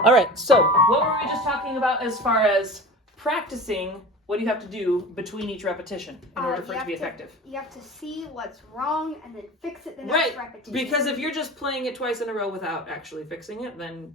All right, so what were we just talking about as far as practicing? What do you have to do between each repetition in order for it to be effective? You have to see what's wrong and then fix it the next Right, repetition. because if you're just playing it twice in a row without actually fixing it, then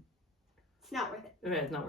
it's not worth it. It's not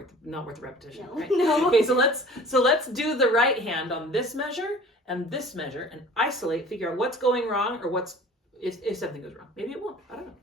worth the repetition. No. Right? No. Okay, so let's do the right hand on this measure and isolate, figure out what's going wrong or if something goes wrong. Maybe it won't. I don't know.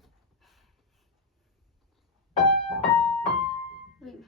Okay.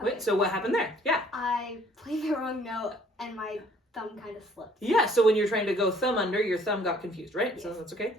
Wait, so what happened there? Yeah. I played the wrong note and my thumb kind of slipped. Yeah, so when you're trying to go thumb under, your thumb got confused, right? Yes. So that's okay.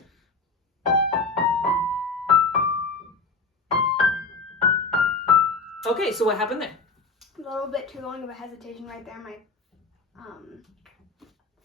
Okay, so what happened there? A little bit too long of a hesitation right there. My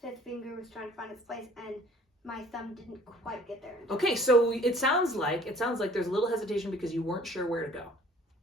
fifth finger was trying to find its place and my thumb didn't quite get there. Okay, so it sounds like there's a little hesitation because you weren't sure where to go,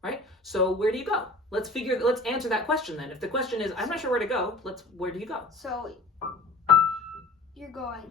right? So where do you go? Let's answer that question then. If the question is, I'm not sure where to go, where do you go? So you're going,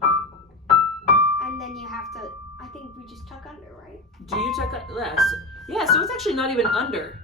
and then you have to, I think we just tuck under, right? Do you tuck under? Yes. Yeah, so it's actually not even under.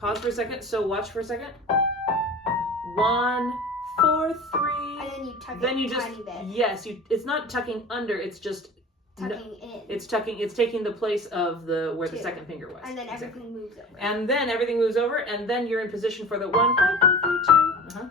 Pause for a second. So watch for a second. 1, 4, 3. And then you tuck Then it you a just, tiny bit. yes, it's not tucking under, it's just Tucking in. it's taking the place of where the second finger was. And then everything moves over. And then everything moves over, and then you're in position for the 1, 5, 4, 3,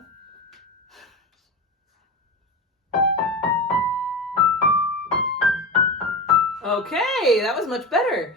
2. Okay, that was much better.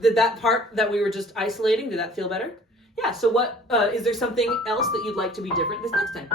Did that part that we were just isolating, did that feel better? Yeah, so what, is there something else that you'd like to be different this next time?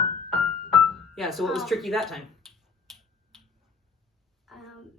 Yeah, so what was tricky that time?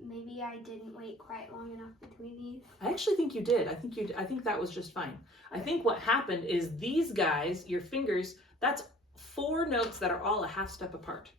Maybe I didn't wait quite long enough between these. I actually think you did. I think that was just fine. I think what happened is these guys, your fingers, that's 4 notes that are all a half step apart.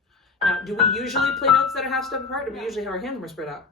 Now, do we usually play notes that are half step apart, or do we usually have our hands more spread out?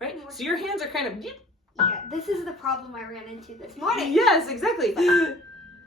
Right? So your hands are kind of... Yeah, this is the problem I ran into this morning. Yes, exactly.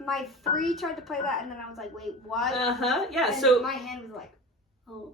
My 3 tried to play that, and then I was like, wait, what? Yeah, and so... my hand was like, oh.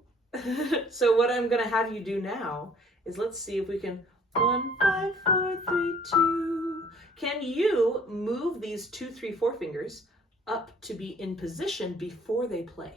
So what I'm going to have you do now is let's see if we can... 1, 5, 4, 3, 2... Can you move these 2, 3, 4 fingers up to be in position before they play?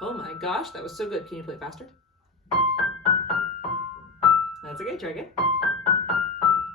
Oh my gosh, that was so good. Can you play faster? That's okay, try again.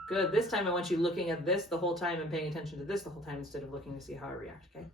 Good, this time I want you looking at this the whole time and paying attention to this the whole time instead of looking to see how I react, okay?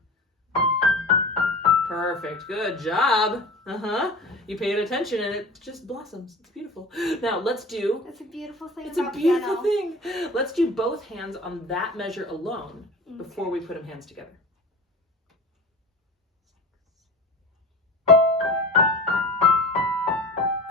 Perfect, good job. You paid attention and it just blossoms. It's beautiful. Now let's do... It's a beautiful thing It's about a beautiful piano. thing. Let's do both hands on that measure alone before we put them hands together.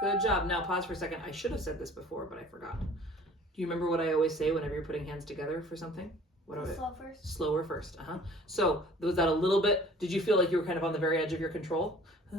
Good job. Now pause for a second. I should have said this before, but I forgot. Do you remember what I always say whenever you're putting hands together for something? Slow first. Slower first. So was that a little bit, did you feel like you were kind of on the very edge of your control? A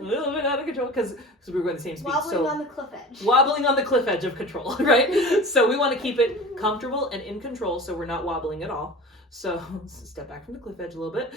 little bit out of control because we were going the same speed. Wobbling on the cliff edge. Wobbling on the cliff edge of control, right? So we want to keep it comfortable and in control so we're not wobbling at all. So step back from the cliff edge a little bit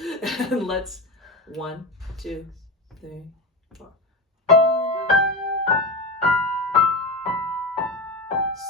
and let's 1, 2, 3, 4.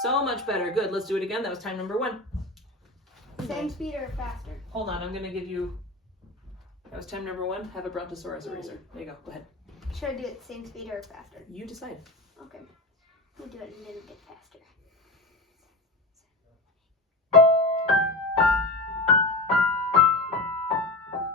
So much better. Good. Let's do it again. That was time number 1. Same speed or faster? Hold on. I'm going to give you... That was time number 1. Have a Brontosaurus eraser. There you go. Go ahead. Should I do it same speed or faster? You decide. Okay. We'll do it a little bit faster.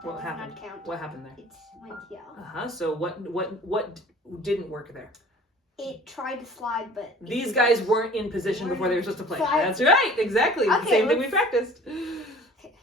What happened? What happened there? It went yellow. So what didn't work there? It tried to slide, but... These guys weren't in position before they were supposed to play. Slide. That's right. Exactly. Okay, Same thing we practiced. Okay.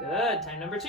Good. Time number 2.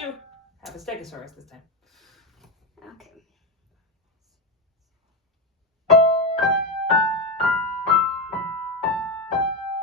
Have a Stegosaurus this time. Okay.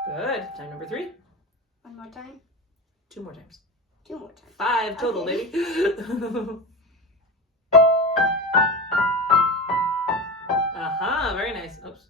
Good. Time number 3. One more time. 2 more times. 2 more times. 5 total, Okay. baby. Very nice. Oops.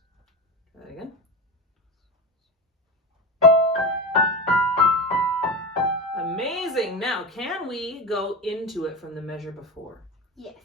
Try that again. Amazing. Now, can we go into it from the measure before? Yes.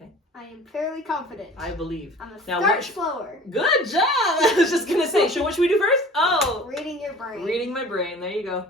Okay. I am fairly confident. I believe. I'm gonna Now, start what slower. Good job! I was just gonna say, what should we do first? Oh! Reading your brain. Reading my brain. There you go.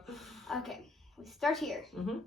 Okay, we start here. Mm-hmm.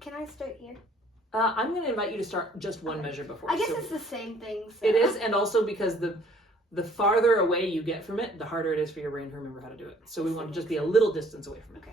Can I start here? I'm going to invite you to start just one measure before. I guess so it's the same thing. So. it is, and also because the farther away you get from it, the harder it is for your brain to remember how to do it. So we want to just be a little distance away from it. Okay.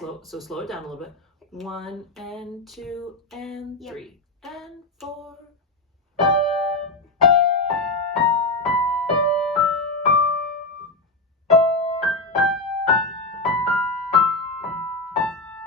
Nope. Slow it down a little bit. 1 and 2 and 3 and 4.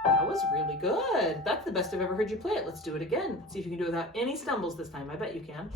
That was really good. That's the best I've ever heard you play it. Let's do it again. See if you can do it without any stumbles this time. I bet you can.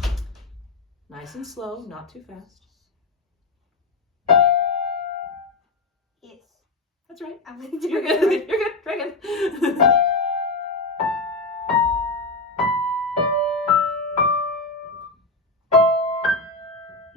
Nice and slow, not too fast. Yes. That's right. I'm gonna do You're it. good. You're good. Try again.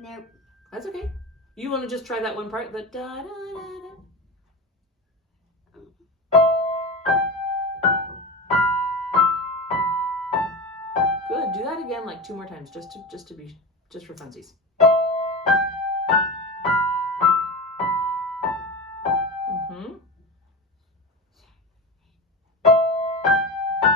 Nope. That's okay. You want to just try that one part? The da da da da. Good. Do that again like 2 more times, just for funsies. Mm-hmm.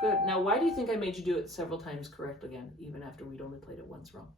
Good. Now, why do you think I made you do it several times correct again, even after we'd only played it once wrong?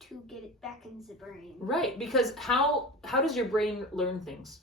To get it back into the brain. Right, because how does your brain learn things?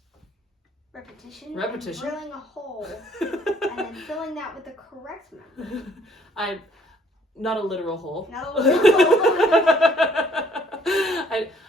Repetition. Repetition. And drilling a hole, and then filling that with the correct number. I'm not a literal hole. Not a literal hole.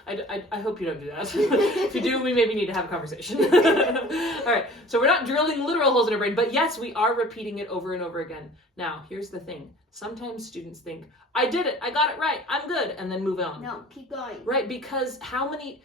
I hope you don't do that. If you do, we maybe need to have a conversation. All right, so we're not drilling literal holes in our brain, but yes, we are repeating it over and over again. Now, here's the thing. Sometimes students think, I did it, I got it right, I'm good, and then move on. No, keep going. Right, because how many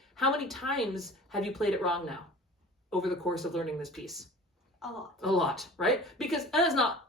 times have you played it wrong now over the course of learning this piece? A lot. A lot, right? Because that's not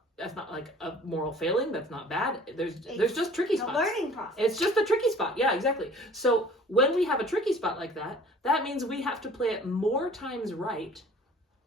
like a moral failing. That's not bad. There's just tricky spots. It's a learning process. It's just a tricky spot. Yeah, exactly. So when we have a tricky spot like that, that means we have to play it more times right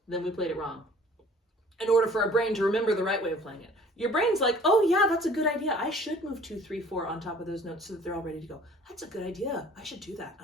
than we played it wrong in order for our brain to remember the right way of playing it. Your brain's like, oh yeah, that's a good idea. I should move 2, 3, 4 on top of those notes so that they're all ready to go. That's a good idea. I should do that.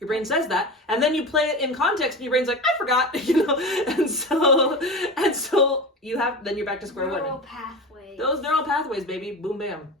Your brain says that, and then you play it in context, and your brain's like, I forgot, and so then you're back to square one. Neural pathways. Those neural pathways, baby, boom, bam.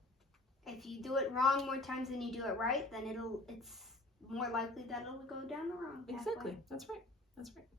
If you do it wrong more times than you do it right, then it's more likely that it'll go down the wrong pathway. Exactly. That's right.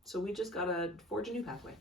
So we just gotta forge a new pathway.